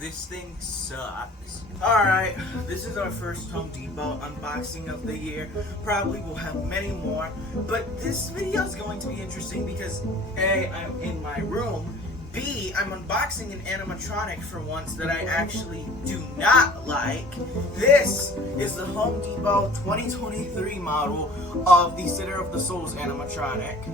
This thing sucks. Alright, this is our first Home Depot unboxing of the year. Probably will have many more. But this video is going to be interesting because A, I'm in my room. B, I'm unboxing an animatronic for once that I actually do not like. This is the Home Depot 2023 model of the Sitter of the Souls animatronic.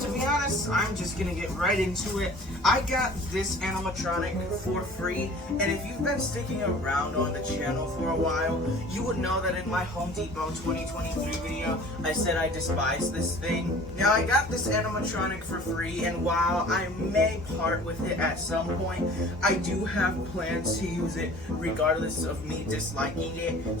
To be honest, I'm just gonna get right into it. I got this animatronic for free, and if you've been sticking around on the channel for a while, you would know that in my Home Depot 2023 video, I said I despise this thing. Now, I got this animatronic for free, and while I may part with it at some point, I do have plans to use it regardless of me disliking it,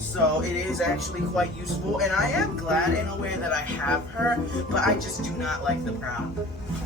so it is actually quite useful, and I am glad in a way that I have her, but I just do not like the brown.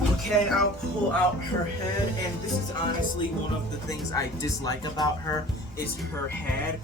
Okay, I'll pull out her head, and this is honestly one of the things I dislike about her, is her head.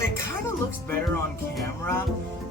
It kind of looks better on camera,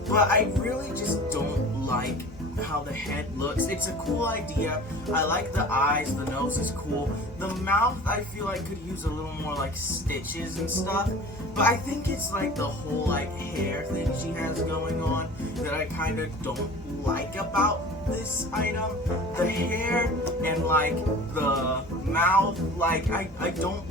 but I really just don't like how the head looks. It's a cool idea. I like the eyes, the nose is cool. The mouth I feel like could use a little more like stitches and stuff, but I think it's like the whole like hair thing she has going on that I kind of don't like about this item. The hair and like the mouth, like I don't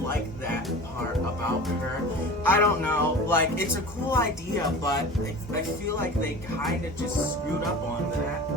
like that part about her. I don't know, like it's a cool idea, but I feel like they kind of just screwed up on that.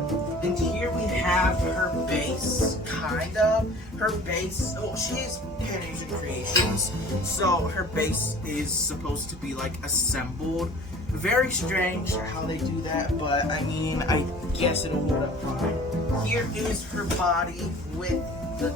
And here we have her base, kind of. Her base, oh, she is Pan Asian Creations, so her base is supposed to be like assembled. Very strange how they do that, but I mean, I guess it'll hold up fine. Here is her body with the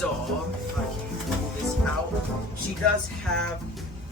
dog, if I can pull this out. She does have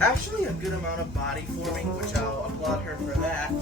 actually a good amount of body forming, which I'll applaud her for that.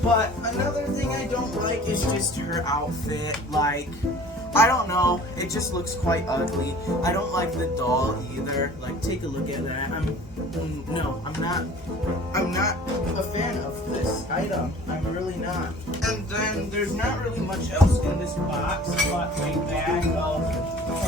But another thing I don't like is just her outfit. Like, I don't know, it just looks quite ugly. I don't like the doll either. Like, take a look at that. I'm not a fan of this item. I'm really not. And then there's not really much else in this box but a bag of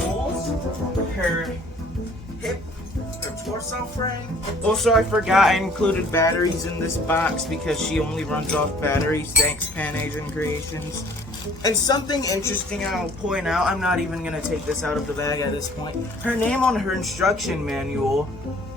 holes, her hip, her torso frame. Also, I forgot I included batteries in this box because she only runs off batteries. Thanks, Pan Asian Creations. And something interesting I'll point out, I'm not even going to take this out of the bag at this point. Her name on her instruction manual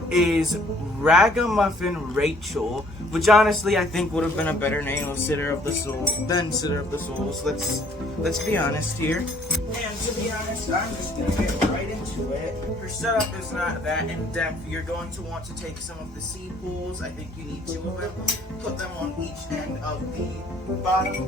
is Ragamuffin Rachel, which honestly I think would have been a better name of Sitter of the Souls than Sitter of the Souls. Let's be honest here. And to be honest, I'm just going to get right into it. Her setup is not that in-depth. You're going to want to take some of the C pulls. I think you need 2 of them. Put them on each end of the bottom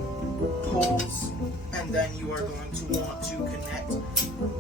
pulls, and then you are going to want to connect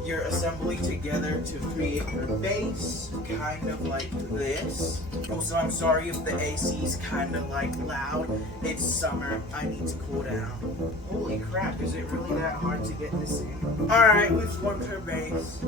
your assembly together to create your base, kind of like this. Also, I'm sorry if the AC is kind of like loud. It's summer. I need to cool down. Holy crap, is it really that hard to get this in? Alright, we've formed her base.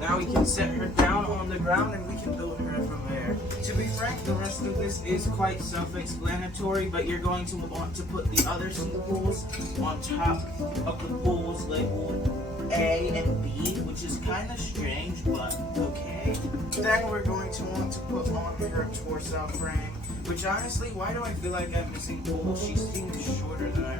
Now we can set her down on the ground and we can build her from there. To be frank, the rest of this is quite self-explanatory, but you're going to want to put the other C pulls on top of the pulls labeled A and B, which is kind of strange, but okay. Then we're going to want to put on her torso frame, which honestly, why do I feel like I'm missing pulls? She seems shorter than I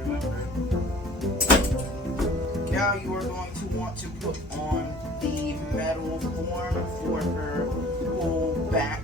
remember. Now you are going to want to put on the metal form for her whole back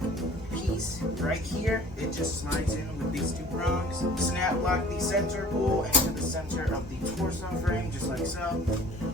piece right here. It just slides in with these 2 prongs. Snap lock the center pull into the center of the torso frame, just like so.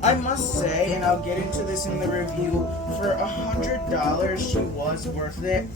I must say, and I'll get into this in the review, for $100 she was worth it.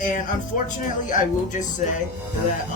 And unfortunately, I will just say that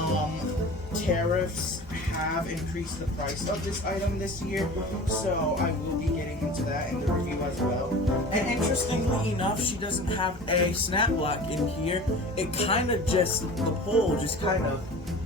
tariffs have increased the price of this item this year, so I will be getting into that in the review as well. And interestingly enough, she doesn't have a snap lock in here. It kind of just, the pole just kind of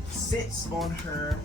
sits on her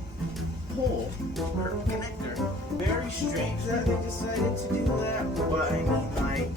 pole, her connector. Very strange that they decided to do that, but I mean, like,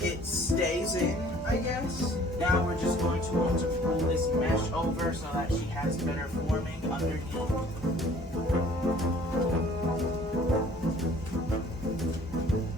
it stays in, I guess. Now we're just going to want to pull this mesh over so that she has better forming underneath.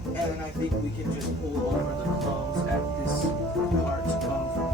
And then I think we can just pull over the clothes at this part of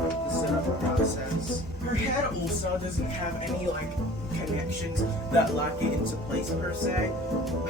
thought process. Her head also doesn't have any like connections that lock it into place per se.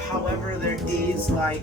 However, there is like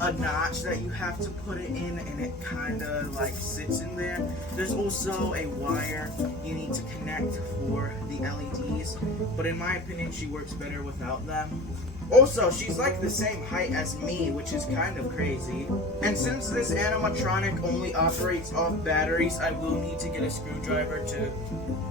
a notch that you have to put it in, and it kind of like sits in there. There's also a wire you need to connect for the LEDs, but in my opinion she works better without them. Also, she's like the same height as me, which is kind of crazy. And since this animatronic only operates off batteries, I will need to get a screwdriver to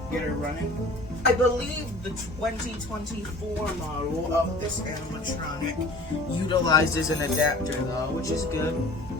get her running. I believe the 2024 model of this animatronic utilizes an adapter though, which is good.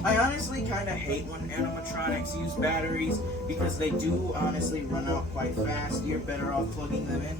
I honestly kind of hate when animatronics use batteries because they do honestly run out quite fast. You're better off plugging them in.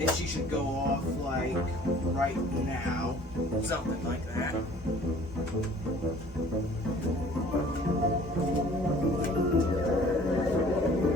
And she should go off like right now, something like that.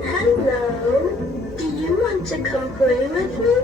Hello. Do you want to come play with me?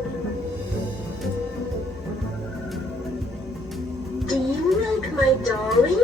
Do you like my dolly?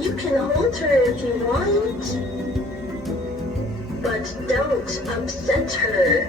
You can hold her if you want. But don't upset her.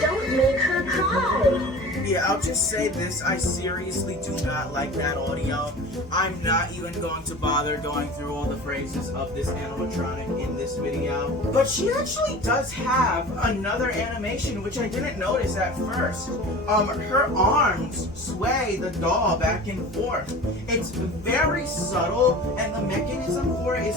Don't make her cry. Yeah, I'll just say this, I seriously do not like that audio. I'm not even going to bother going through all the phrases of this animatronic in this video. But she actually does have another animation, which I didn't notice at first. Her arms sway the doll back and forth. It's very subtle, and the mechanism for it is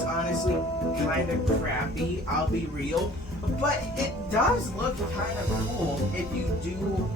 honestly kind of crappy, I'll be real. But it does look kind of cool if you do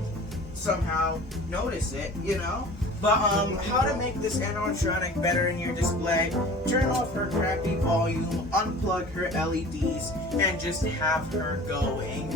somehow notice it, you know? But how to make this animatronic better in your display: turn off her crappy volume, unplug her LEDs, and just have her going.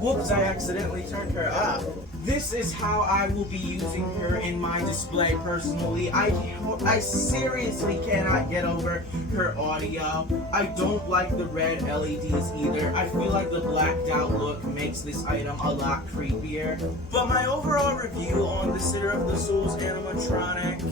Whoops, I accidentally turned her up. This is how I will be using her in my display personally. I seriously cannot get over her audio. I don't like the red LEDs either. I feel like the blacked out look makes this item a lot creepier. But my overall review on the Sitter of the Souls animatronic,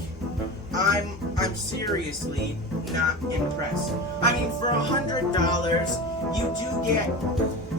I'm seriously not impressed. I mean, for $100, you do get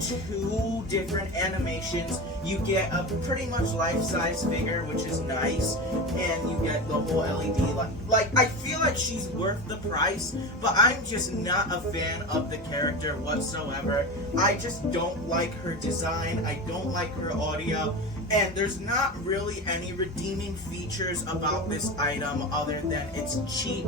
2 different animations. You get a pretty much life-size figure, which is nice, and you get the whole LED. Like, I feel like she's worth the price, but I'm just not a fan of the character whatsoever. I just don't like her design. I don't like her audio. And there's not really any redeeming features about this item other than its cheap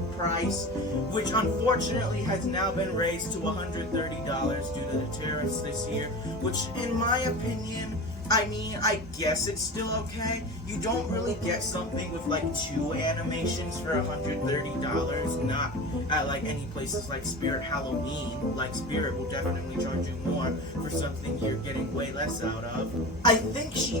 price, which unfortunately has now been raised to $130 due to the tariffs this year, which in my opinion, I mean, I guess it's still okay. You don't really get something with like 2 animations for $130, not at like any places like Spirit Halloween. Like Spirit will definitely charge you more for something you're getting way less out of. I think she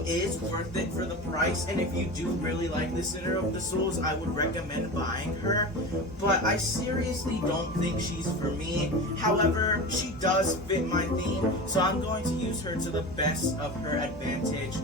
is worth it for the price, and if you do really like the Sitter of the Souls, I would recommend buying her. But I seriously don't think she's for me. However, she does fit my theme, so I'm going to use her to the best of her advantage,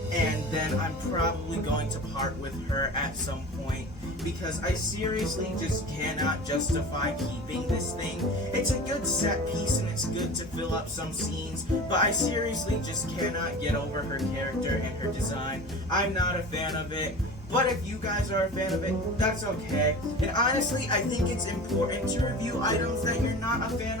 and then I'm probably going to part with her at some point because I seriously just cannot justify keeping this thing. It's a good set piece and it's good to fill up some scenes, but I seriously just cannot get over her character and her design. I'm not a fan of it. But if you guys are a fan of it, that's okay. And honestly, I think it's important to review items that you're not a fan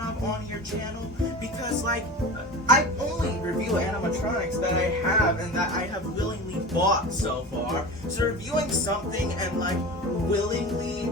of on your channel, because like, I only review animatronics that I have and that I have willingly bought so far. So reviewing something and like willingly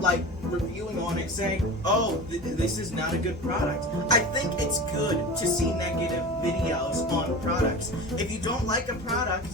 like reviewing on it saying, oh, this is not a good product. I think it's good to see negative videos on products. If you don't like a product,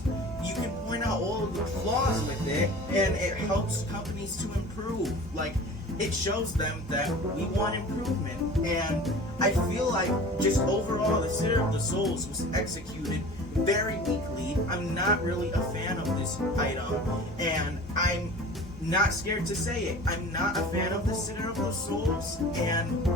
you can point out all of the flaws with it, and it helps companies to improve. Like, it shows them that we want improvement, and I feel like just overall the Sitter of the Souls was executed very weakly. I'm not really a fan of this item, and I'm not scared to say it. I'm not a fan of the Sitter of the Souls, and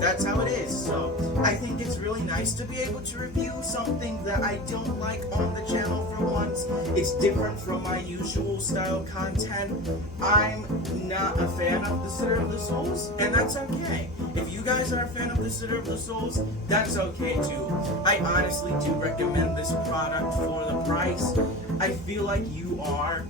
that's how it is. So I think it's really nice to be able to review something that I don't like on the channel for once. It's different from my usual style content. I'm not a fan of the Sitter of the Souls, and that's okay. If you guys are a fan of the Sitter of the Souls, that's okay too. I honestly do recommend this product for the price. I feel like you are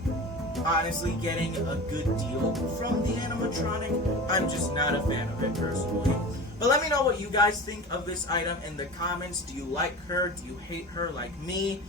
honestly getting a good deal from the animatronic. I'm just not a fan of it personally. But let me know what you guys think of this item in the comments. Do you like her? Do you hate her like me?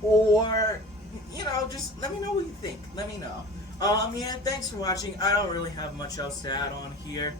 Or, you know, just let me know what you think. Let me know. Yeah, thanks for watching. I don't really have much else to add on here.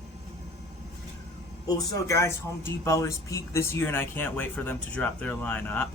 Also, guys, Home Depot is peak this year, and I can't wait for them to drop their lineup.